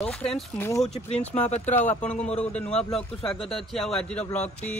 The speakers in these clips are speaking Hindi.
हेलो फ्रेंड्स मु हूँ प्रिंस महापात्र आपन को मोर गोटे नुआ ब्लॉग को स्वागत अच्छी आज ब्लॉग टी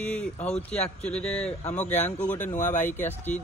हूँ एक्चुअली आम गैंग को गोटे नुआ बाइक आसी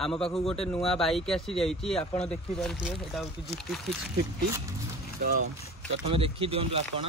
आम पाख गोटे नुआ बाइक आसी जाइए आपड़ देखिपे हूँ GT650 तो प्रथम देखी दिंतु आपड़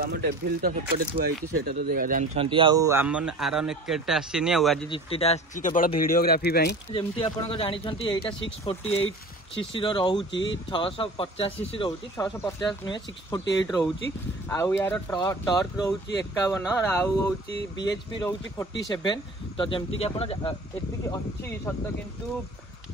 आम डेभिल तो सेपटे थुआई से तो जानते आम आर नेकेटा आसनी आज GTटा आसी केवल भिडियोग्राफी जमी आप जानते यहाँ 648 सीसी रोचे 650 सीसी रोचे 650 नुहे 648 रोचे आउ यार टर्क रोचे 51 आउ हूँ BHP रोचे 47 तो जमती आप अच्छी सत किंतु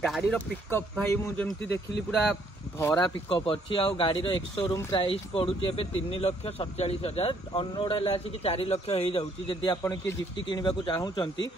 गाड़ी पिकअप भाई मुझे देखिली पूरा भरा पिकअप अच्छी आउ गाड़ी एक्सोरूम प्राइस पड़ुची ए 3,47,000 अनरोड है आसिक 4 लाख हो जाऊँगी जदि आपड़ किए GT किणवा चाहूँगी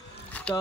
तो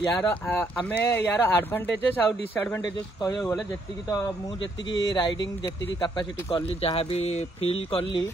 यार आम यार एडभांटेजेस आउ डिसएडभांटेजेस कह गले जी तो मुझे राइडिंग जी कैपेसिटी कली जहाँ भी फील कली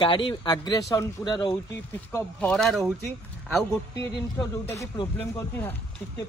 गाड़ी आग्रेसन पूरा रोचे पिकअप भरा रोचे आउ गोटे जिनस जोटा कि प्रोब्लेम कर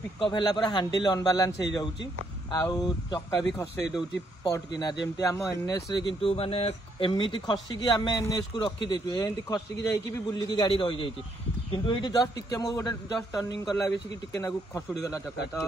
पिकअप है हैंडल अनबालांस हो जाऊँगी आउ चक्का भी खसई दौर पट किना जमती आम NS रे किंतु माने एमती खसिकी आम NS को रखीदेचु एमती खसिकी जाइए बुलिकी गाड़ी रही जाइए किंतु ये जस्ट टिके मो गोटे जस्ट टर्निंग कला बेस टिके ना खसुड़ी गला चक्का तो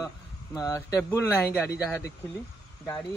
स्टेबल ना गाड़ी जहाँ देखिली गाड़ी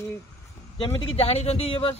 जमीती कि जानी ये बस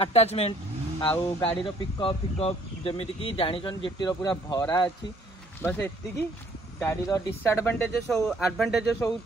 अटैचमेंट आउ गाड़ी पिकअप फिकअप जमीती कि जानी GT पूरा भरा अच्छी बस एति गाड़ी डिसएडभांटेजेस एडभांटेजेस हूँ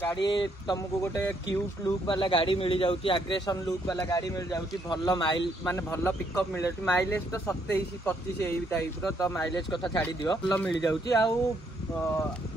गाड़ी तुमको गोटे क्यूट लुक वाला गाड़ी मिल जाऊँगी आग्रेसन लुक वाला गाड़ी मिल जाऊँगी भल माइल माने भल पिकअप मिल जाऊँगी माइलेज तो 27-25 यही टाइप तो माइलेज कथा छाड़ी दियो भल मिल जाऊँगी आउ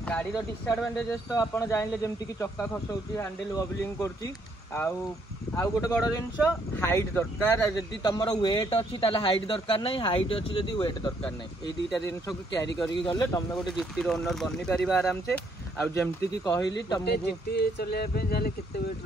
गाड़ी डिसएडभांटेजेस तो आप जानले जमती कि चक्का खसौची हैंडल वबलिंग करुच्ची आउ गोटे बड़ जिनस हाइट दरकार जदि तुम वेट अच्छी हाइट दरकार ना हाइट अच्छी जदि वेट दरकार ना ये दुईटा जिन को क्यारी करके गले तुम गोटे GT ओनर बनी पार आराम से आउ जमती कि कहली तुम GT चलने केते वेट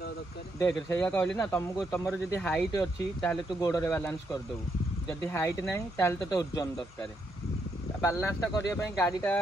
दरकार देख से कहली ना तुमको तुम जदि हाइट अच्छी तू गोड़े बालांस करदेबू जदि हाइट ना तो ओजन दरकार बालांसटा करने गाड़ीटा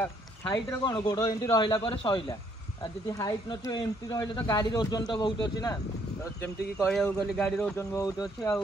हाइट कौन गोड़ एमती रहा सैला जी हाइट नथियो एमती रहिले तो गाड़ी ओजन तो बहुत अच्छी ना तो जमती कि कह गली गाड़ी ओजन बहुत अच्छी आउ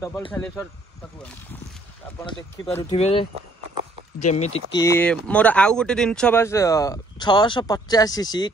डबल साइलेंसर आप देखिपे जमीती कि मोर आउ गोटे जिनस बस 650 सीसी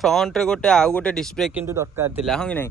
फ्रंट रे गोटे आउ गोटे डिस्प्ले किंतु दरकार थिला हाँ कि नहीं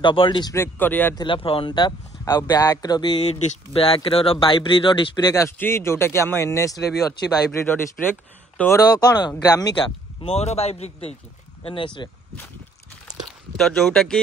डबल डिस्प्ले करियार थिला फ्रंटटा आउ बैक रो भी बैक रो वाइब्री रो डिस्प्ले आसुची जोटा कि आम NS रे भी अच्छी वाइब्री रो डिस्प्ले तोर कौन ग्रामिका मोर वाइब्रिक देकी NS रे तो जोटा कि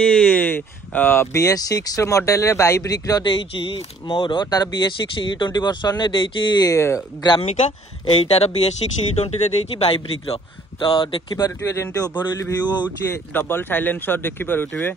BS6 मॉडल रे वाइब्रिक रो देची मोर तार BS6 E20 वर्सन ने देची ग्रामिका एटार BS6 E20 रे देची वाइब्रिक रो तो देखि पारुथिबे जेंते ओवरऑल व्यू होउची डबल साइलेंसर देखि पारुथिबे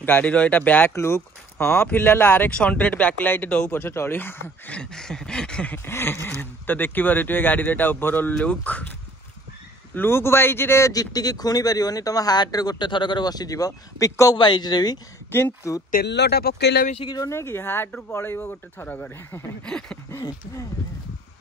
गाड़ी रो एटा बैक लुक हाँ फिलहाल RX 100 बैकलाइट दौ पछे चली तो देखि पारुथिबे गाड़ी रे एटा ओवरऑल लुक वाइज रे GT की खुणी पारिबनी तुम हार्ट रे गोटे थर कर बसी जीव पिकअप वाइज रे भी किंतु तेलटा पकेला बेसी कि जोने कि हार्ट रु पळैबो गोटे थर करे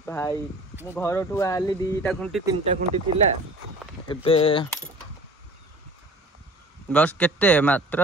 भाई मु घर ठु आली 2टा खुंटी 3टा खुंटी थिला एबे बस केते मात्र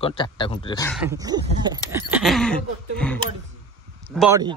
कोन 4टा खुंटी बढ़ी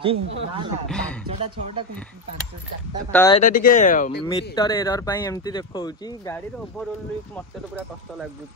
तो ये मीटर एरर एमती देखा गाड़ी ओवरऑल लुक मत तो पूरा कष्ट लगुच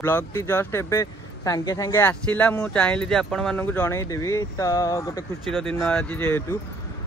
ब्लॉग टी जस्ट एबे सांगे सांगे आसला मु चाहिए आपण मानक जनईदेवी तो गोटे खुशी दिन आज जेहेतु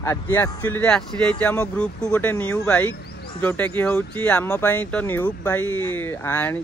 आज एक्चुअली आसी जाइए आम ग्रुप को गोटे न्यू बाइक जोटा कि हूँ आम तो न्यू भाई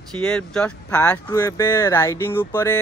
सी जस्ट फास्ट रु एबे राइडिंग उपरे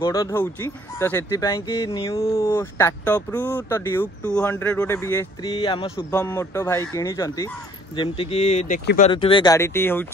गोड़ धोची तो से कि न्यू स्टार्टअप रु तो ड्यूक 200 गोटे BS3 आम शुभम मोटो भाई किणी जमती कि देखिपे गाड़ी हूँ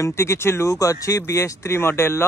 एमती किसी लुक अच्छी BS3 मॉडल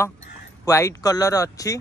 व्हाइट कलर अच्छी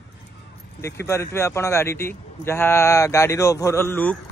देखिपे आपण गाड़ी जहाँ गाड़ी ओवरऑल लुक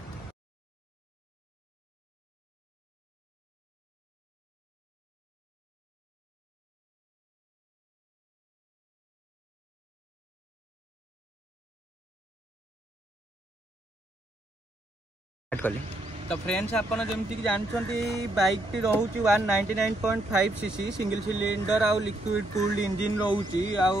कली तो फ्रेंड्स आपन जमती जानते बाइक टी रोचे 199.5 सीसी सिंगल सिलिंडर आउ लिक्विड कूल्ड इंजिन रोचे आउ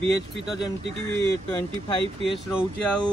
बीएचपी तो जमती कि 25 PS रोचे आउ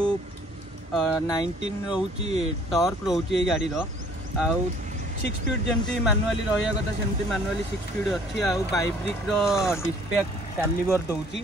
19 रोचे टॉर्क रोचे गाड़ी रो आउ 6 स्पीड जमती मैनुअली रहा कथा सेमती मैनुअली 6 स्पीड अच्छी आउ बाइब्रिक रो डिस्पैच कैलिबर दौची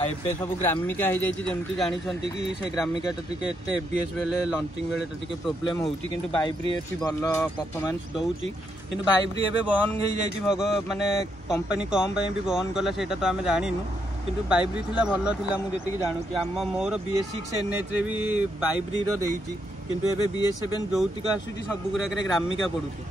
आबे सब ग्रामिका हो जाती जानते कि से ग्रामिका तो टे एबीएस बेले लंचिंग बेले तो टे प्रोब्लेम होची किंतु बाइब्री एठी भल परफॉर्मेंस दौची किंतु बाइब्री एबे बंद हो जाती भग माने कंपनी कम पे भी बंद कला सेटा तो आम जानिनु किंतु बाइब्री थिला भल थिला मु जेतिकी जानुची आम मोर BS6 NH रे भी बाइब्री रो देइची किंतु एबे BS7 जौतिक आसुची सब गुराक रे ग्रामिका पडुची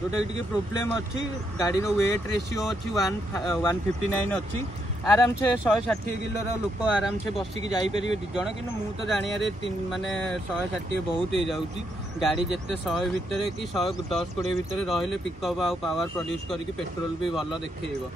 जोटा टिके प्रोब्लेम अच्छी गाड़ी रो वेट रेशियो अच्छी 159 अच्छी आराम से 160 किलो लोक आराम से बसिकी जापर दिज कि मुझे जानियारे माने 160 बहुत हो जाऊँगी गाड़ी जिते 100 भितर कि 110-20 भितर रही पिकअप आउ पावर प्रोड्यूस करके पेट्रोल भी भल देखो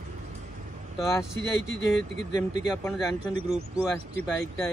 तो आसी जाती जमती कि आप जानते ग्रुप को आसी बाइकटा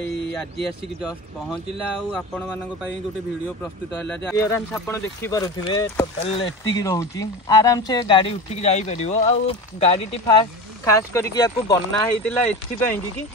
आज आसिक जस्ट पहुँचला आपण मान गोटे वीडियो प्रस्तुत है आराम से आप देखिपे टोटाल एतिक रोचे आराम से गाड़ी उठिक जापर आउ गाड़ी फास्ट खास करके या बना होता एपाई कि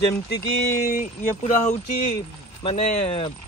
जमती कि ये पूरा हूँ माने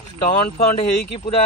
स्टंट फंड हो पूरा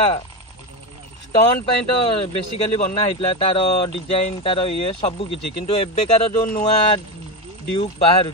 स्टंट पाई तो बेसिकली बना होता तार डिजाइन तार ये सब किसी किंतु एबेकार जो नुआ ड्यूक बाहर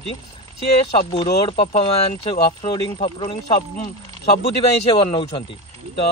सी सब रोड परफॉर्मेंस ऑफरोडिंग फफरोडिंग सबुति सी बनाऊँच तो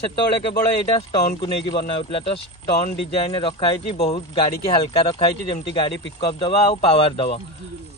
सेतबे केवल यहाँ स्टन को लेकिन बनाऊला तो स्टन डिजाइन रखाई बहुत गाड़ी की हल्का रखाई जमती गाड़ी पिकअप दवा आ पावर दवा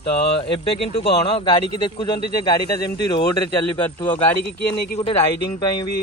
तो एबे किंतु कौन गाड़ी की देखुं गाड़ीटा जमती रोड रे चली पार्थो गाड़ी की किए नहीं गोटे राइडिंग भी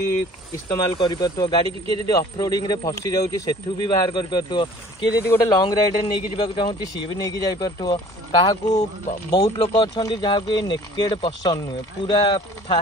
इस्तेमाल कर पार्थो गाड़ी की किए जब ऑफरोडिंग रे फसी जाऊँगी सेठू भी बाहर कर पार्थो किए जब गोटे लॉन्ग राइड रे नहीं जावाक चाहूँगी सी भी नहीं जाई पार्थो क्या बहुत लोक अच्छा जहाँ नेकेड पसंद नुहे पूरा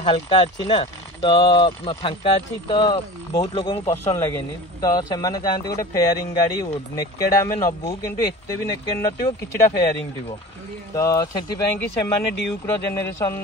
हल्का अच्छी ना तो फांका अच्छी तो बहुत लोक पसंद लगे तो से चाहते गोटे फेयरिंग गाड़ी नेकेड आम नबू किंतु एते भी नेकेड नथिबो किछिटा फेयरिंग थिबो तो सेतिपाई कि से माने ड्यूक रो जेनेरेशन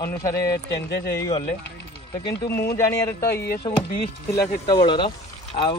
अनुसार चेंजेस हो गले तो किंतु मु जानियारे तो ये सब बीस्ट थिला सेत बळर आउ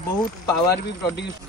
बहुत पावर भी प्रोड्यूस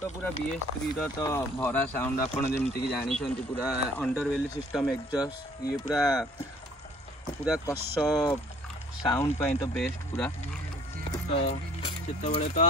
तो पूरा BS3 रो तो भरा साउंड आपन जेमती कि जानिछंती पूरा अंडरवेली सिस्टम एग्जॉस्ट ये पूरा पूरा कस साउंड पाई तो बेस्ट पूरा तो सेतबेले तो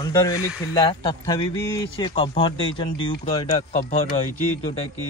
अंडरवेली थिला तथापि भी से कभर देइछन ड्यूक रो एटा कभर रही जोटा कि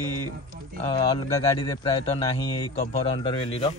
अलग गाड़ी रे प्राय तो नाही ए कभर अंडरवेली रो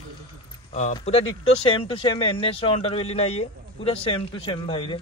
पूरा ditto same to same NS row underbelly ना ये पूरा सेम टू सेम भाई रे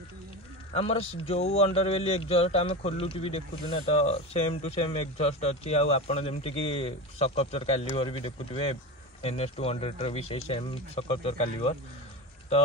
आमर जो अंडरवेली एग्जॉस्ट आम खोलुच भी देखुँ ना तो सेम टू सेम एग्जॉस्ट अच्छी आपड़ जमती कि सकपचर कैलिबर भी देखुए NS 200 भी से सेम सकपचर कैलिबर तो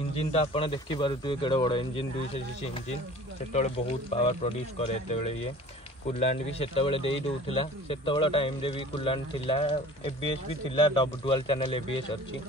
इंजिन तो आप देखिपे केड़े बड़ इंजिन 200cc इंजिन से बहुत पावर प्रोड्यूस करे ये कूलांट भी सेतबेले दे दूला सेतबेले टाइम रे भी कूलांट थिला ABS भी थिला डुअल चैनल ABS अच्छी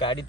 गाड़ी